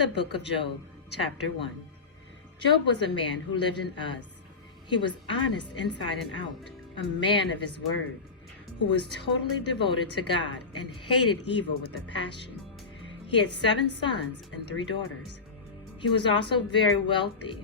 The Book of Job, Chapter 1. Job was a man who lived in Uz. He was honest inside and out, a man of his word, who was totally devoted to God and hated evil with a passion. He had 7 sons and 3 daughters. He was also very wealthy: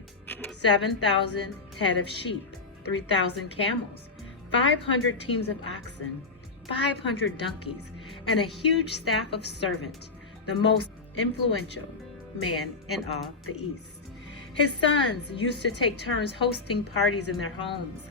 7,000 head of sheep, 3,000 camels, 500 teams of oxen, 500 donkeys, and a huge staff of servants, the most influential man in all the East. His sons used to take turns hosting parties in their homes,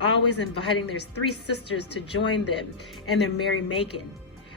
always inviting their 3 sisters to join them in their merrymaking.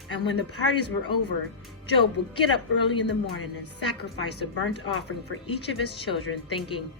And when the parties were over, Job would get up early in the morning and sacrifice a burnt offering for each of his children, thinking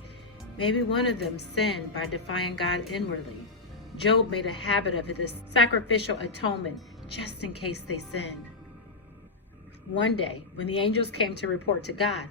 maybe one of them sinned by defying God inwardly. Job made a habit of this sacrificial atonement just in case they sinned. One day, when the angels came to report to God,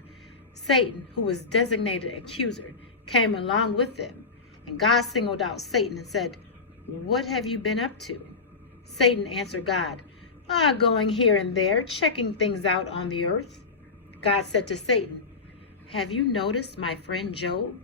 Satan, who was designated accuser, came along with them, and God singled out Satan and said, "What have you been up to?" Satan answered God, "Going here and there, checking things out on the earth." God said to Satan, "Have you noticed my friend Job?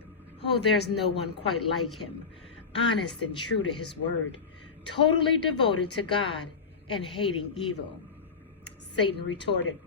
There's no one quite like him, honest and true to his word, totally devoted to God and hating evil." Satan retorted,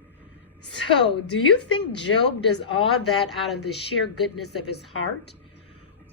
"So, do you think Job does all that out of the sheer goodness of his heart?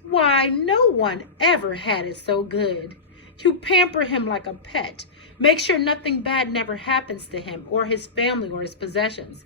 Why, no one ever had it so good. You pamper him like a pet, make sure nothing bad never happens to him or his family or his possessions.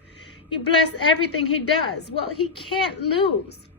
You bless everything he does. Well, he can't lose.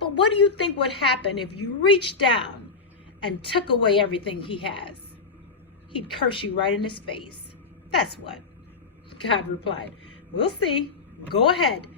But what do you think would happen if you reached down and took away everything he has? He'd curse you right in his face. That's what." God replied, "We'll see. Go ahead.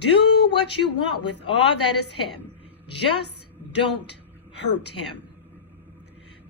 Do what you want with all that is him. Just don't hurt him."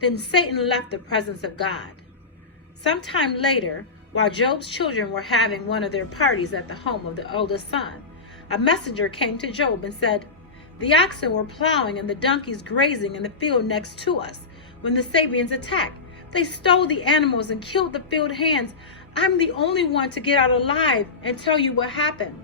Then Satan left the presence of God. Sometime later, while Job's children were having one of their parties at the home of the oldest son, a messenger came to Job and said, "The oxen were plowing and the donkeys grazing in the field next to us when the Sabians attacked. They stole the animals and killed the field hands. I'm the only one to get out alive and tell you what happened."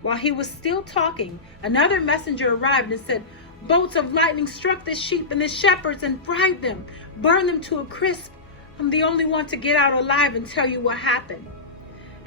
While he was still talking, another messenger arrived and said, "Bolts of lightning struck the sheep and the shepherds and fried them, burned them to a crisp. I'm the only one to get out alive and tell you what happened."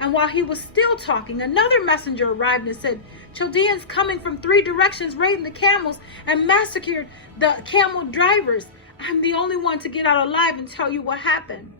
And while he was still talking, another messenger arrived and said, "Chaldeans coming from 3 directions raided the camels and massacred the camel drivers. I'm the only one to get out alive and tell you what happened."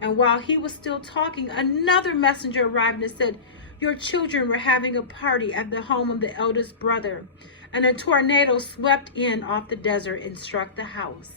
And while he was still talking, another messenger arrived and said, "Your children were having a party at the home of the eldest brother, and a tornado swept in off the desert and struck the house.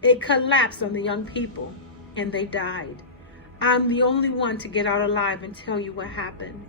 It collapsed on the young people, and they died. I'm the only one to get out alive and tell you what happened."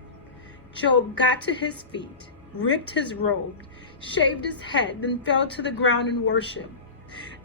Job got to his feet, ripped his robe, shaved his head, and fell to the ground in worship.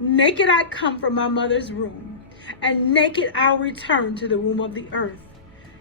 "Naked I come from my mother's womb, and naked I'll return to the womb of the earth.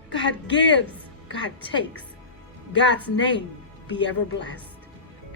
God gives, God takes. God's name be ever blessed."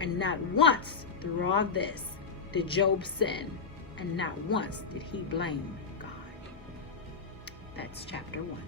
And not once through all this did Job sin, and not once did he blame God. That's chapter 1.